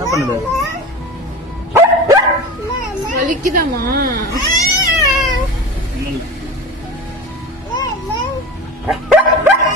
என்ன பண்ணுது? வலிக்குதாமா?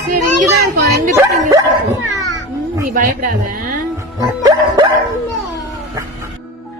சரி இங்கதான் இருக்கும், 2 பேரும் இங்க இருக்கும். நீ பயப்படாத.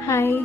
ஹாய்,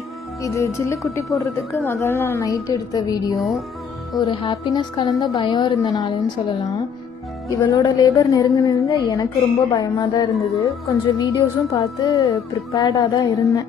இது ஜில்லு குட்டி போடுறதுக்கு முதல் நாள் நைட் எடுத்த வீடியோ. ஒரு ஹாப்பினஸ் கலந்த பயம் இருந்தனாலன்னு சொல்லலாம். இவளோட லேபர் நெருங்க எனக்கு ரொம்ப பயமாக தான் இருந்தது. கொஞ்சம் வீடியோஸும் பார்த்து ப்ரிப்பேர்டாக தான் இருந்தேன்.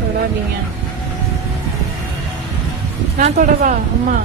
தொடாதீங்க. நான் தொடவா அம்மா?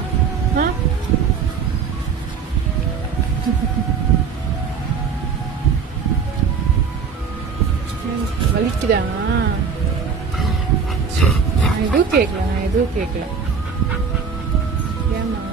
வலிக்குதா? நான் எதுவும் கேட்கல. ஏமா?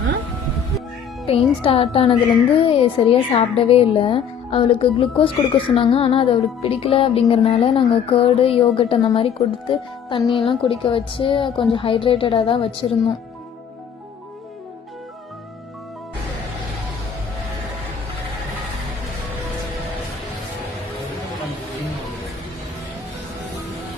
பெயின் ஸ்டார்ட் ஆனதுலேருந்து சரியாக சாப்பிடவே இல்லை. அவளுக்கு குளுக்கோஸ் கொடுக்க சொன்னாங்க, ஆனால் அது அவளுக்கு பிடிக்கல. அப்படிங்கிறனால நாங்கள் கேர்டு, யோகட் அந்த மாதிரி கொடுத்து தண்ணியெல்லாம் குடிக்க வச்சு கொஞ்சம் ஹைட்ரேட்டடாக தான் வச்சுருந்தோம்.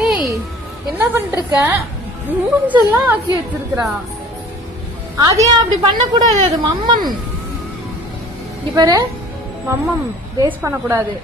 ஏய், என்ன பண்ணிருக்க? மூஞ்செல்லாம் ஆக்கி வச்சிருக்கிறா. அதையா அப்படி பண்ணக்கூடாது, அது மம்மம். இப்ப மம்மம் வேஸ்ட் பண்ணக்கூடாது.